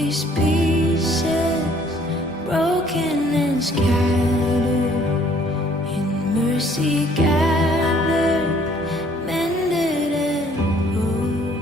these pieces, broken and scattered, in mercy gathered, mended and whole,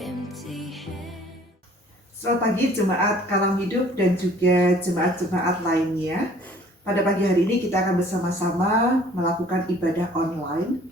empty hands. Selamat pagi Jemaat Kalam Hidup dan juga jemaat-jemaat lainnya. Pada pagi hari ini kita akan bersama-sama melakukan ibadah online.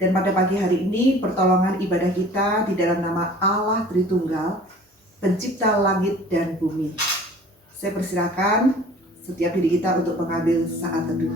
Dan pada pagi hari ini pertolongan ibadah kita di dalam nama Allah Tritunggal, Pencipta langit dan bumi. Saya persilakan setiap diri kita untuk mengambil saat teduh.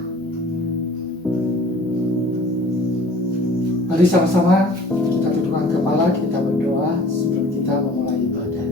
Mari sama-sama kita tundukkan kepala, kita berdoa sebelum kita memulai ibadah.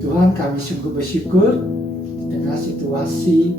Tuhan, kami sungguh bersyukur di tengah situasi,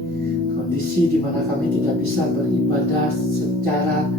kondisi di mana kami tidak bisa beribadah secara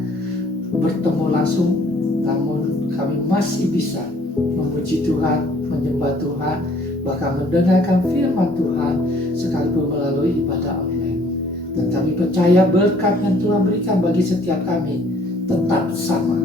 bertemu langsung, namun kami masih bisa memuji Tuhan, menyembah Tuhan, bahkan mendengarkan firman Tuhan sekalipun melalui ibadah online. Dan kami percaya berkat yang Tuhan berikan bagi setiap kami tetap sama.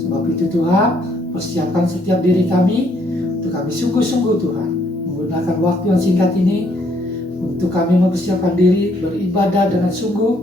Sebab itu Tuhan, persiapkan setiap diri kami untuk kami sungguh-sungguh Tuhan menggunakan waktu yang singkat ini untuk kami mempersiapkan diri beribadah dengan sungguh,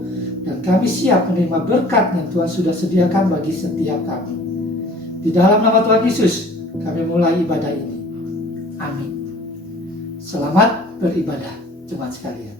dan kami siap menerima berkat yang Tuhan sudah sediakan bagi setiap kami. Di dalam nama Tuhan Yesus kami mulai ibadah ini. Amin. Selamat beribadah jemaat sekalian.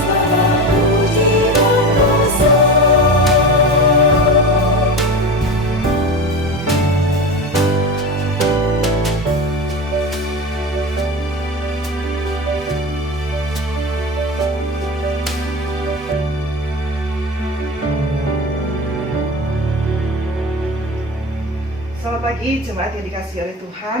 Selamat pagi jemaat yang dikasihi oleh Tuhan.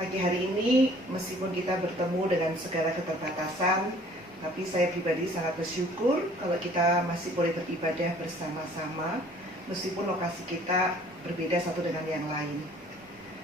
Pagi hari ini, meskipun kita bertemu dengan segala keterbatasan, tapi saya pribadi sangat bersyukur kalau kita masih boleh beribadah bersama-sama, meskipun lokasi kita berbeda satu dengan yang lain.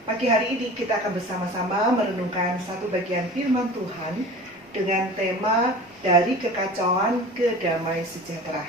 Pagi hari ini kita akan bersama-sama merenungkan satu bagian firman Tuhan dengan tema dari kekacauan ke damai sejahtera.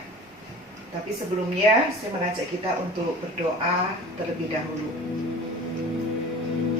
Tapi sebelumnya, saya mengajak kita untuk berdoa terlebih dahulu.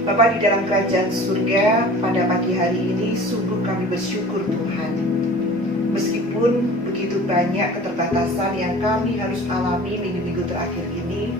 Bapa di dalam kerajaan surga, pada pagi hari ini sungguh kami bersyukur Tuhan. Meskipun begitu banyak keterbatasan yang kami harus alami minggu-minggu terakhir ini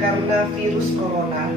karena virus corona,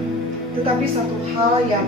tetapi satu hal yang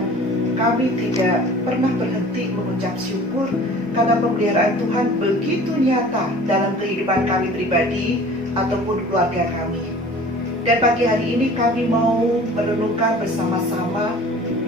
kami tidak pernah berhenti mengucap syukur karena pemeliharaan Tuhan begitu nyata dalam kehidupan kami pribadi ataupun keluarga kami. Dan pagi hari ini kami mau merenungkan bersama-sama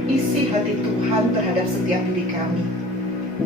isi hati Tuhan terhadap setiap diri kami.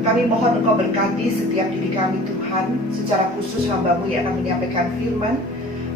Kami mohon Engkau berkati setiap diri kami Tuhan, secara khusus hamba-Mu yang akan menyampaikan firman,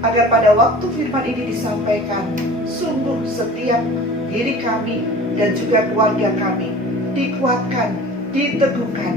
agar pada waktu firman ini disampaikan, sungguh setiap diri kami dan juga keluarga kami dikuatkan, diteguhkan,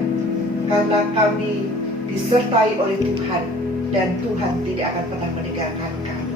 karena kami disertai oleh Tuhan dan Tuhan tidak akan pernah meninggalkan kami.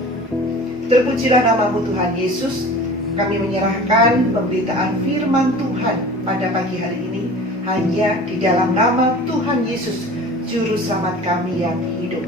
Terpujilah nama-Mu Tuhan Yesus. Kami menyerahkan pemberitaan firman Tuhan pada pagi hari ini hanya di dalam nama Tuhan Yesus, Juru Selamat kami yang hidup.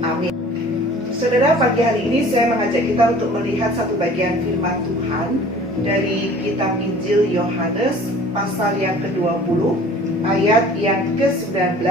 Amin. Saudara, pagi hari ini saya mengajak kita untuk melihat satu bagian firman Tuhan dari kitab Injil Yohanes pasal yang ke-20 ayat yang ke-19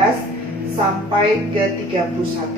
sampai ke-31.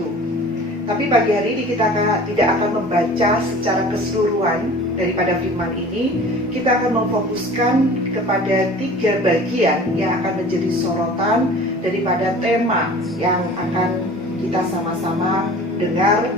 Tapi pagi hari ini kita tidak akan membaca secara keseluruhan daripada firman ini. Kita akan memfokuskan kepada 3 bagian yang akan menjadi sorotan daripada tema yang akan kita sama-sama dengar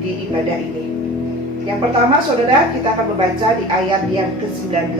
di ibadah ini. Yang pertama, saudara, kita akan membaca di ayat yang ke-19.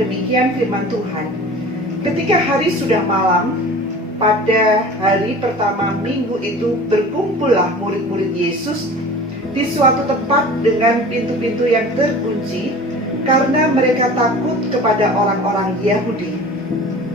Demikian firman Tuhan. Ketika hari sudah malam, pada hari pertama minggu itu berkumpullah murid-murid Yesus di suatu tempat dengan pintu-pintu yang terkunci karena mereka takut kepada orang-orang Yahudi.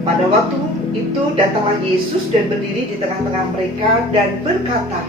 Pada waktu itu datanglah Yesus dan berdiri di tengah-tengah mereka dan berkata,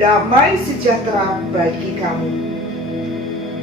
"Damai sejahtera bagi kamu."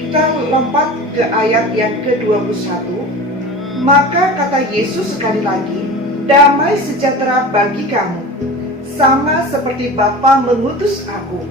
Kita lompat ke ayat yang ke-21. Maka kata Yesus sekali lagi, "Damai sejahtera bagi kamu. Sama seperti Bapa mengutus aku,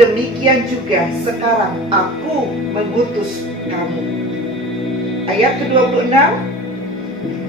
demikian juga sekarang aku mengutus kamu." Ayat ke-26.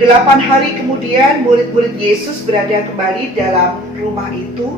8 hari kemudian murid-murid Yesus berada kembali dalam rumah itu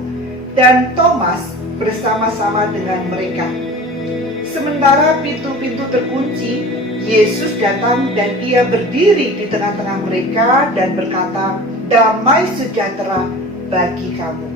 dan Thomas bersama-sama dengan mereka. Sementara pintu-pintu terkunci, Yesus datang dan Ia berdiri di tengah-tengah mereka dan berkata, "Damai sejahtera bagi kamu."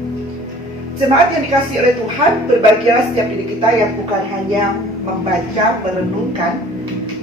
Jemaat yang dikasihi oleh Tuhan, berbahagialah setiap diri kita yang bukan hanya membaca, merenungkan,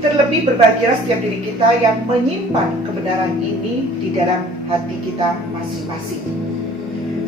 terlebih berbahagialah setiap diri kita yang menyimpan kebenaran ini di dalam hati kita masing-masing.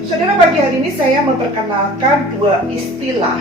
Saudara, pagi hari ini saya memperkenalkan 2 istilah,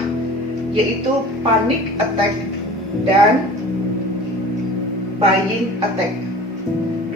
yaitu panic attack dan buying attack.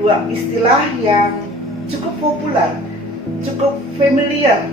2 istilah yang cukup populer, cukup familiar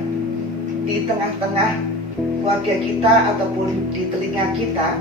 di tengah-tengah keluarga kita ataupun di telinga kita,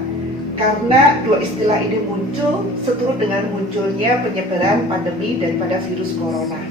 karena 2 istilah ini muncul seturut dengan munculnya penyebaran pandemi daripada virus corona.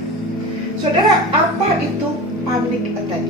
Saudara, apa itu panic attack?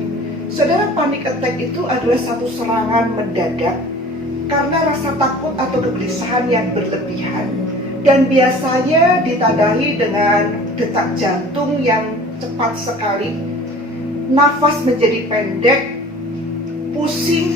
Saudara, panic attack itu adalah satu serangan mendadak karena rasa takut atau kegelisahan yang berlebihan, dan biasanya ditandai dengan detak jantung yang cepat sekali, nafas menjadi pendek, pusing,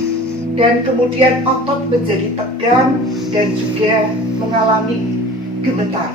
dan kemudian otot menjadi tegang dan juga mengalami gemetar.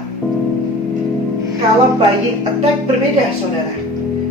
Kalau buying attack berbeda, saudara.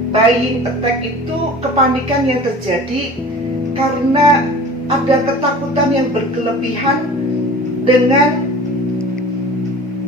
Buying attack itu kepanikan yang terjadi karena ada ketakutan yang berkelebihan dengan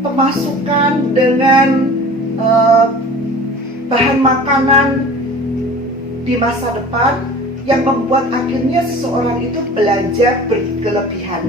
pemasukan, dengan bahan makanan di masa depan yang membuat akhirnya seseorang itu belanja berkelebihan.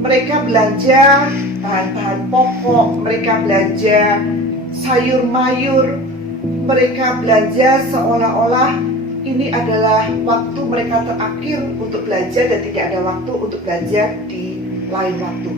Mereka belanja bahan-bahan pokok, mereka belanja sayur mayur. Mereka belanja seolah-olah ini adalah waktu mereka terakhir untuk belanja dan tidak ada waktu untuk belanja di lain waktu.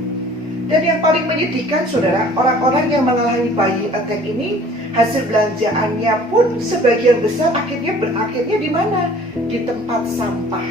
Dan yang paling menyedihkan saudara, orang-orang yang mengalami buying attack ini, hasil belanjaannya pun sebagian besar berakhirnya di mana? Di tempat sampah.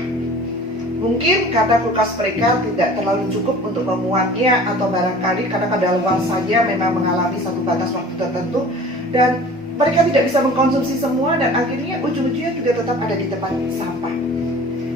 Mungkin karena kulkas mereka tidak terlalu cukup untuk memuatnya, atau barangkali karena kadaluarsanya memang mengalami satu batas waktu tertentu dan mereka tidak bisa mengkonsumsi semua dan akhirnya ujung-ujungnya juga tetap ada di tempat sampah.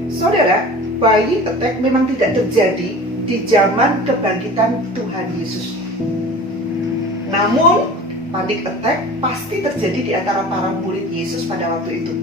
Saudara, buying attack memang tidak terjadi di zaman kebangkitan Tuhan Yesus. Namun, panic attack pasti terjadi di antara para murid Yesus pada waktu itu.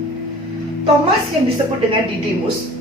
Thomas yang disebut dengan Didimus,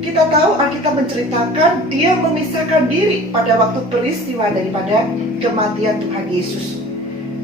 kita tahu Alkitab menceritakan dia memisahkan diri pada waktu peristiwa daripada kematian Tuhan Yesus.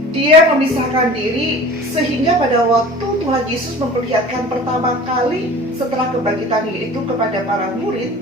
Dia memisahkan diri sehingga pada waktu Tuhan Yesus memperlihatkan pertama kali setelah kebangkitannya itu kepada para murid,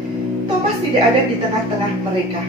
Thomas tidak ada di tengah-tengah mereka.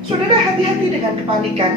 Saudara, hati-hati dengan kepanikan.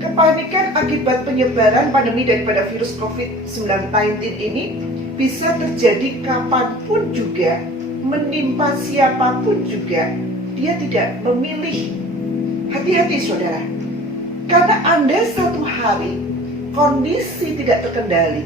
Kepanikan akibat penyebaran pandemi daripada virus COVID-19 ini bisa terjadi kapanpun juga, menimpa siapapun juga. Dia tidak memilih. Hati-hati saudara, karena Anda satu hari kondisi tidak terkendali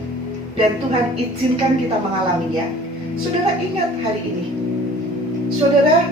dan Tuhan izinkan kita mengalaminya. Saudara, ingat hari ini, saudara,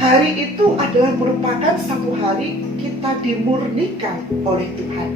hari itu adalah merupakan satu hari kita dimurnikan oleh Tuhan.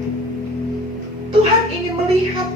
Tuhan ingin melihat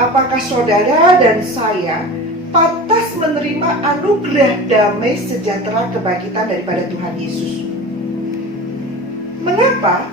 apakah saudara dan saya pantas menerima anugerah damai sejahtera kebangkitan daripada Tuhan Yesus. Mengapa?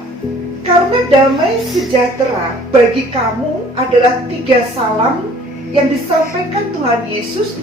Karena damai sejahtera bagi kamu adalah 3 salam yang disampaikan Tuhan Yesus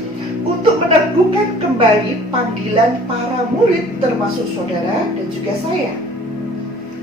untuk meneguhkan kembali panggilan para murid termasuk saudara dan juga saya.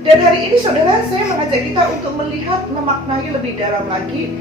Dan hari ini saudara, saya mengajak kita untuk melihat, memaknai lebih dalam lagi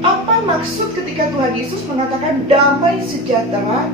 apa maksud ketika Tuhan Yesus mengatakan damai sejahtera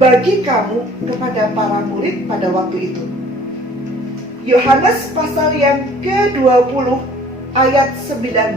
bagi kamu kepada para murid pada waktu itu. Yohanes pasal yang ke-20 ayat 19,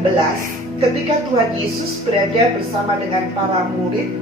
ketika Tuhan Yesus berada bersama dengan para murid,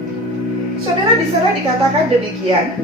saudara, di sana dikatakan demikian.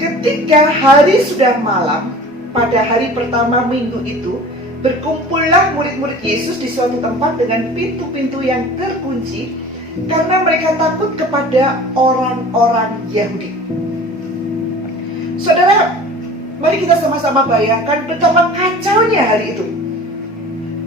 Ketika hari sudah malam, pada hari pertama minggu itu, berkumpullah murid-murid Yesus di suatu tempat dengan pintu-pintu yang terkunci karena mereka takut kepada orang-orang Yahudi. Saudara, mari kita sama-sama bayangkan betapa kacaunya hari itu.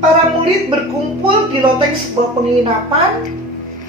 Para murid berkumpul di loteng sebuah penginapan.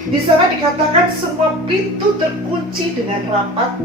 Di sana dikatakan semua pintu terkunci dengan rapat.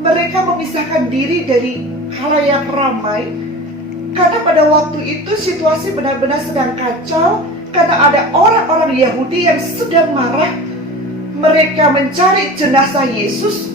Mereka memisahkan diri dari khalayak ramai karena pada waktu itu situasi benar-benar sedang kacau karena ada orang-orang Yahudi yang sedang marah. Mereka mencari jenazah Yesus,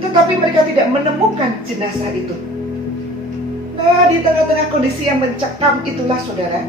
tetapi mereka tidak menemukan jenazah itu. Nah, di tengah-tengah kondisi yang mencekam itulah saudara,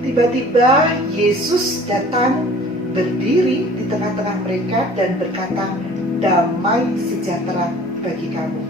tiba-tiba Yesus datang berdiri di tengah-tengah mereka dan berkata, damai sejahtera bagi kamu.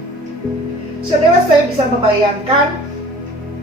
Saudara, saya bisa membayangkan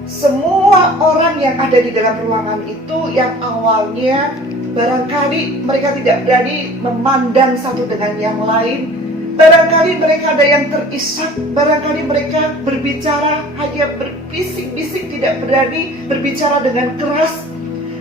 semua orang yang ada di dalam ruangan itu yang awalnya barangkali mereka tidak berani memandang satu dengan yang lain. Barangkali mereka ada yang terisak, barangkali mereka berbicara hanya berbisik-bisik, tidak berani berbicara dengan keras,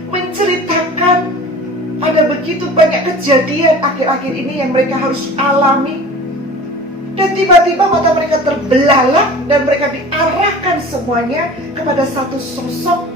menceritakan ada begitu banyak kejadian akhir-akhir ini yang mereka harus alami. Dan tiba-tiba mata mereka terbelalak dan mereka diarahkan semuanya kepada satu sosok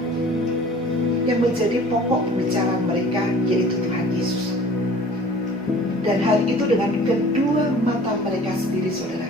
yang menjadi pokok pembicaraan mereka, yaitu Tuhan Yesus. Dan hal itu dengan kedua mata mereka sendiri, saudara.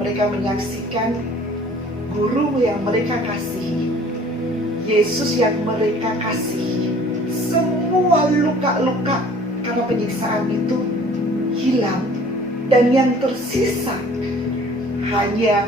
Mereka menyaksikan guru yang mereka kasihi, Yesus yang mereka kasihi. Semua luka-luka karena penyiksaan itu hilang. Dan yang tersisa hanya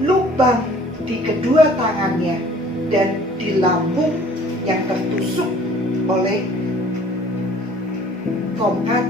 lubang di kedua tangannya dan di lambung yang tertusuk oleh tongkat,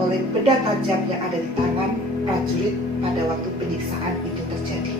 oleh benda tajam yang ada di tangan prajurit pada waktu penyiksaan itu terjadi.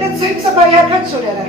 Dan saya bisa bayangkan saudara,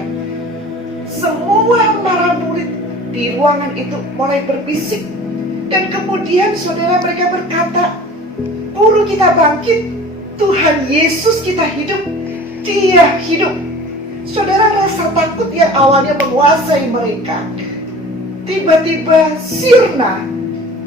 semua para murid di ruangan itu mulai berbisik. Dan kemudian saudara, mereka berkata, Guru kita bangkit, Tuhan Yesus kita hidup, Dia hidup. Saudara, rasa takut yang awalnya menguasai mereka tiba-tiba sirna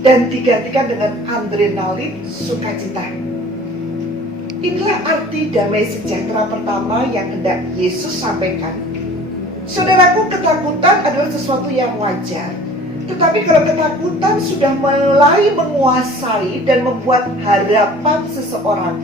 dan digantikan dengan adrenalin sukacita. Inilah arti damai sejahtera pertama yang hendak Yesus sampaikan. Saudaraku, ketakutan adalah sesuatu yang wajar. Tetapi kalau ketakutan sudah mulai menguasai dan membuat harapan seseorang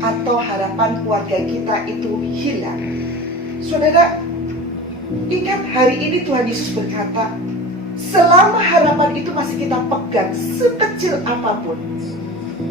atau harapan keluarga kita itu hilang. Saudara, ingat hari ini Tuhan Yesus berkata, selama harapan itu masih kita pegang sekecil apapun,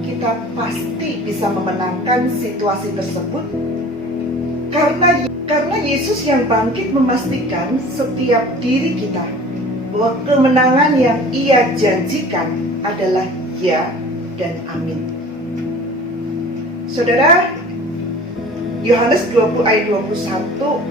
kita pasti bisa memenangkan situasi tersebut. Karena Yesus yang bangkit memastikan setiap diri kita bahwa kemenangan yang Ia janjikan adalah ya dan amin. Saudara, Yohanes 20 ayat 21,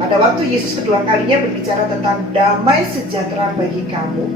pada waktu Yesus kedua kalinya berbicara tentang damai sejahtera bagi kamu,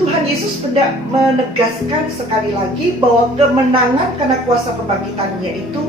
Tuhan Yesus hendak menegaskan sekali lagi bahwa kemenangan karena kuasa kebangkitannya itu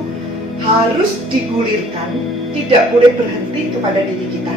harus digulirkan, tidak boleh berhenti kepada diri kita.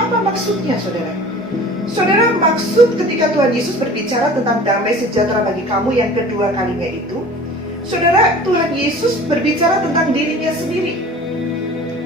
Apa maksudnya, saudara? Saudara, maksud ketika Tuhan Yesus berbicara tentang damai sejahtera bagi kamu yang kedua kalinya itu, saudara, Tuhan Yesus berbicara tentang dirinya sendiri.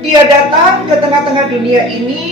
Dia datang ke tengah-tengah dunia ini,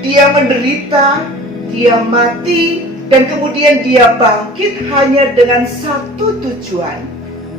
Dia menderita, Dia mati, dan kemudian Dia bangkit hanya dengan satu tujuan,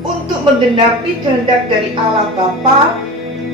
untuk menggenapi kehendak dari Allah Bapa,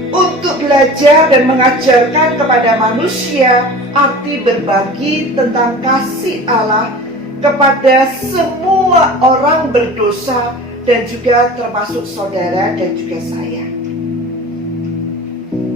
untuk belajar dan mengajarkan kepada manusia arti berbagi tentang kasih Allah kepada semua orang berdosa dan juga termasuk saudara dan juga saya.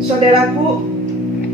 Saudaraku,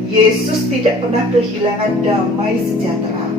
Yesus tidak pernah kehilangan damai sejahtera.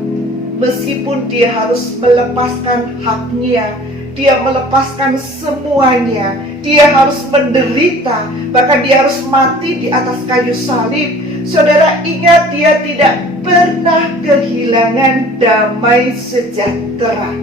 Meskipun Dia harus melepaskan haknya, Dia melepaskan semuanya, Dia harus menderita, bahkan Dia harus mati di atas kayu salib. Saudara, ingat, Dia tidak pernah kehilangan damai sejahtera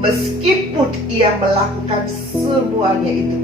meskipun Ia melakukan semuanya itu.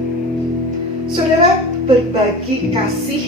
Saudara, berbagi kasih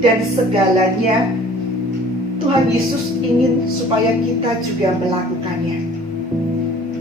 dan segalanya, Tuhan Yesus ingin supaya kita juga melakukannya.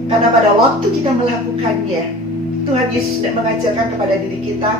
Karena pada waktu kita melakukannya, Tuhan Yesus tidak mengajarkan kepada diri kita,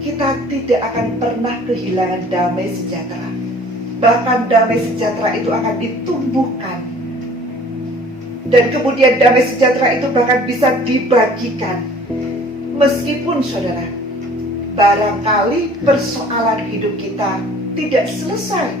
kita tidak akan pernah kehilangan damai sejahtera. Bahkan damai sejahtera itu akan ditumbuhkan. Dan kemudian damai sejahtera itu bahkan bisa dibagikan. Meskipun saudara, barangkali persoalan hidup kita tidak selesai,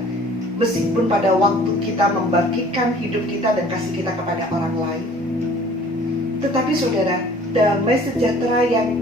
meskipun pada waktu kita membagikan hidup kita dan kasih kita kepada orang lain. Tetapi saudara, damai sejahtera yang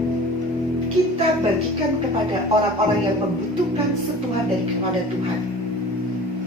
kita bagikan kepada orang-orang yang membutuhkan sentuhan daripada Tuhan,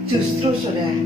justru saudara,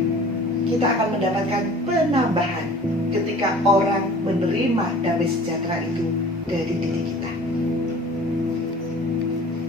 kita akan mendapatkan penambahan ketika orang menerima damai sejahtera itu dari diri kita.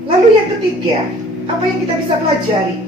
Lalu yang ketiga, apa yang kita bisa pelajari?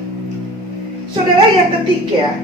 Saudara, yang ketiga,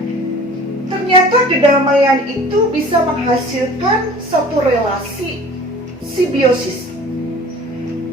ternyata kedamaian itu bisa menghasilkan satu relasi simbiosis.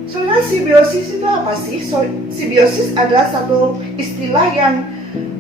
Saudara, simbiosis itu apa sih? Simbiosis adalah satu istilah yang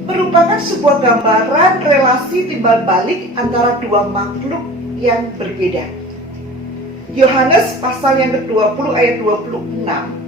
merupakan sebuah gambaran relasi timbal balik antara dua makhluk yang berbeda. Yohanes pasal yang ke-20 ayat 26.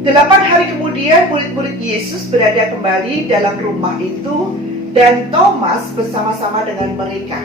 8 hari kemudian murid-murid Yesus berada kembali dalam rumah itu dan Thomas bersama-sama dengan mereka.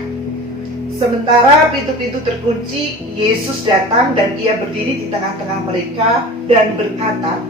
Sementara pintu-pintu terkunci, Yesus datang dan Ia berdiri di tengah-tengah mereka dan berkata,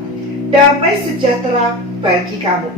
"Damai sejahtera bagi kamu."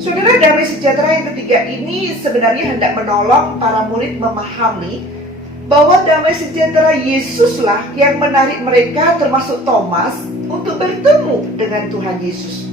Saudara, damai sejahtera yang ketiga ini sebenarnya hendak menolong para murid memahami bahwa damai sejahtera Yesuslah yang menarik mereka termasuk Thomas untuk bertemu dengan Tuhan Yesus.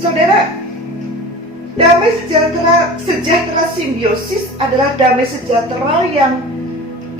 Saudara, damai sejahtera simbiosis adalah damai sejahtera yang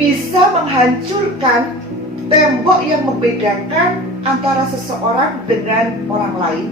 bisa menghancurkan tembok yang membedakan antara seseorang dengan orang lain,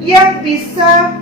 yang bisa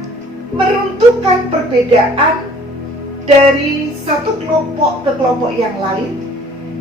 meruntuhkan perbedaan dari satu kelompok ke kelompok yang lain,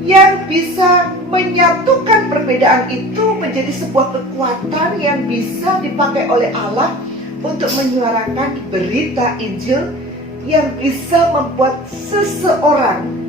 yang bisa menyatukan perbedaan itu menjadi sebuah kekuatan yang bisa dipakai oleh Allah untuk menyuarakan berita Injil yang bisa membuat seseorang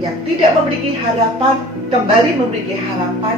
yang tidak memiliki harapan kembali memiliki harapan,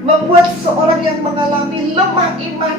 membuat seorang yang mengalami lemah iman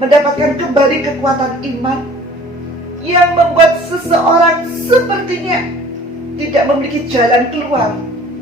mendapatkan kembali kekuatan iman, yang membuat seseorang sepertinya tidak memiliki jalan keluar,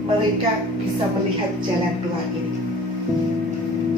mereka bisa melihat jalan keluar ini.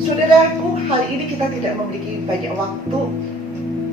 Saudaraku, hari ini kita tidak memiliki banyak waktu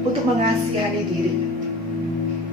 untuk mengasihani diri.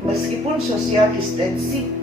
Meskipun social distancing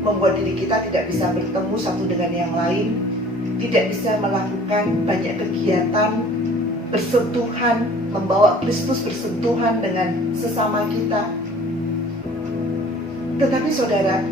membuat diri kita tidak bisa bertemu satu dengan yang lain, tidak bisa melakukan banyak kegiatan bersentuhan, membawa Kristus bersentuhan dengan sesama kita. Tetapi saudara,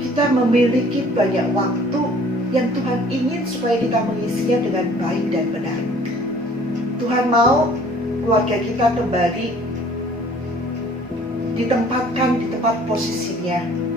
kita memiliki banyak waktu yang Tuhan ingin supaya kita mengisinya dengan baik dan benar. Tuhan mau keluarga kita kembali ditempatkan di tempat posisinya.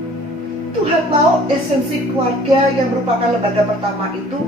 Tuhan mau esensi keluarga yang merupakan lembaga pertama itu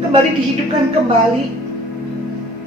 kembali dihidupkan kembali.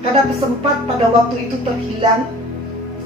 Karena sempat pada waktu itu terhilang,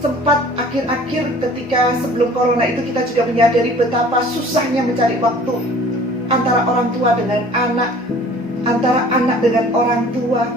sempat akhir-akhir ketika sebelum corona itu kita juga menyadari betapa susahnya mencari waktu antara orang tua dengan anak, antara anak dengan orang tua.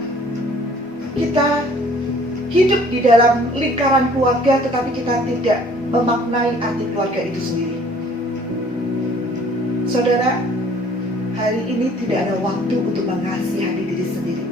Kita hidup di dalam lingkaran keluarga tetapi kita tidak memaknai arti keluarga itu sendiri. Saudara, hari ini tidak ada waktu untuk mengasihani diri sendiri.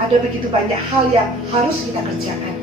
Ada begitu banyak hal yang harus kita kerjakan.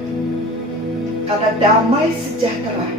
Karena damai sejahtera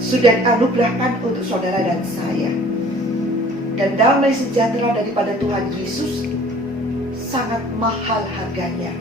sudah dianugerahkan untuk saudara dan saya. Dan damai sejahtera daripada Tuhan Yesus sangat mahal harganya.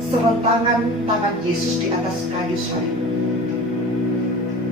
Serentangan tangan Yesus di atas kayu salib.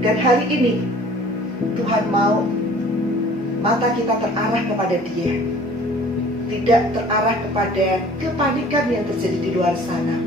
Dan hari ini Tuhan mau mata kita terarah kepada Dia, tidak terarah kepada kepanikan yang terjadi di luar sana.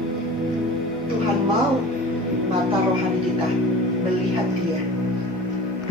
Tuhan mau mata rohani kita melihat Dia.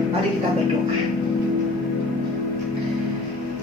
Mari kita berdoa.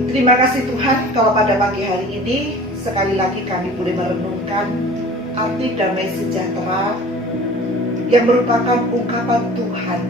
Terima kasih Tuhan, kalau pada pagi hari ini sekali lagi kami boleh merenungkan arti damai sejahtera yang merupakan ungkapan Tuhan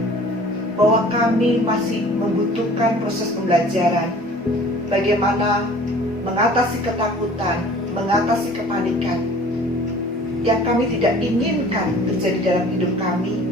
bahwa kami masih membutuhkan proses pembelajaran bagaimana mengatasi ketakutan, mengatasi kepanikan yang kami tidak inginkan terjadi dalam hidup kami.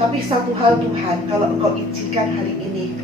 Tapi satu hal Tuhan, kalau Engkau izinkan hari ini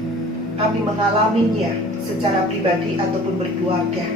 kami mengalaminya secara pribadi ataupun berkeluarga,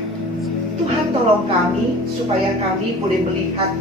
Tuhan tolong kami supaya kami boleh melihat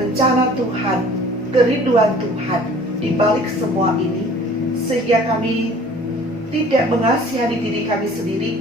rencana Tuhan, kerinduan Tuhan di balik semua ini, sehingga kami tidak mengasihani diri kami sendiri,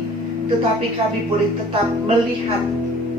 tetapi kami boleh tetap melihat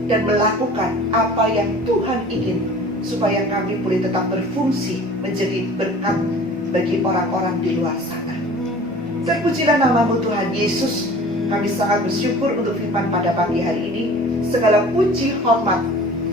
dan melakukan apa yang Tuhan ingin, supaya kami boleh tetap berfungsi menjadi berkat bagi orang-orang di luar sana. Terpujilah nama-Mu Tuhan Yesus. Kami sangat bersyukur untuk firman pada pagi hari ini. Segala puji, hormat,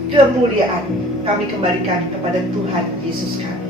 kemuliaan kami kembalikan kepada Tuhan Yesus kami.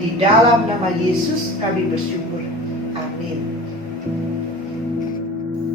Di dalam nama Yesus kami bersyukur. Amin.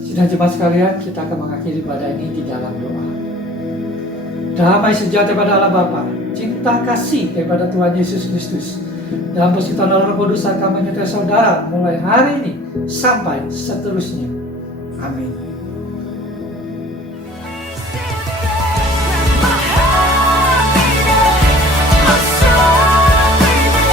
Sidang jemaat sekalian, kita akan mengakhiri ibadah ini di dalam doa. Damai sejahtera pada Allah Bapa, cinta kasih daripada Tuhan Yesus Kristus, dalam persekutuan Roh Kudus akan menyertai saudara mulai hari ini sampai seterusnya. Amin.